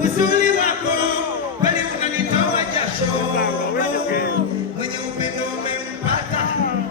uzuri wako kweli unanitoa jasho, mwenye upendo umempata,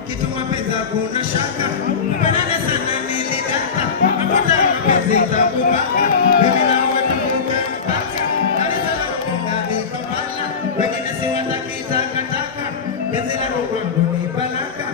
kitu mapenzi hakuna shaka, mpenane sana nilidaka, mafuta mapenzi itakupaka, mimi na watu umempata, alisala ukonga nipapala, wengine siwataki takataka, penzi la roho wangu ni baraka,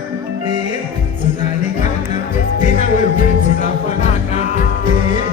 tunalikana, ina wewe tunafanana,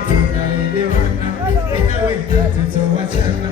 tunaelewana, ina wewe tutowachana.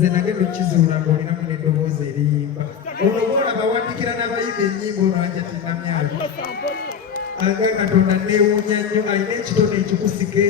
Zenagendo kizura ngolina mune ddoboozi eriyimba olwo boolaba wandikira n'abayimba ennyimba olwanja tinamyayo aga Katonda neewuunya nnyo alina ekitone ekikusike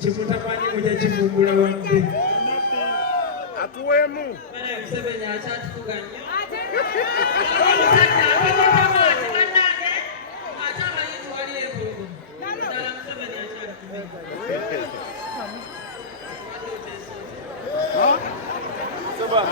kimutamanyi mujja kivumbula wadde atuweemu Museveni akyatufuga nnyo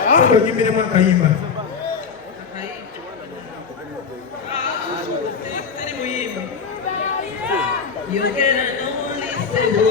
Sasa nyimbire mwaka yimba yogera n'omulisebo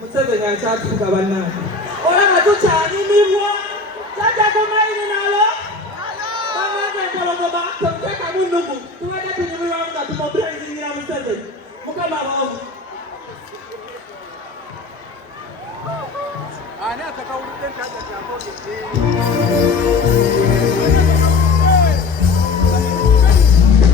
Museveni akyatufuga bannange olaba tukyanyumirwa tajja kumaini nalo bannange empologoma temuteekamu nnugu tubadde tunyumirwamu nga tumubulenzingira Museveni mukama baavu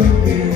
Okay.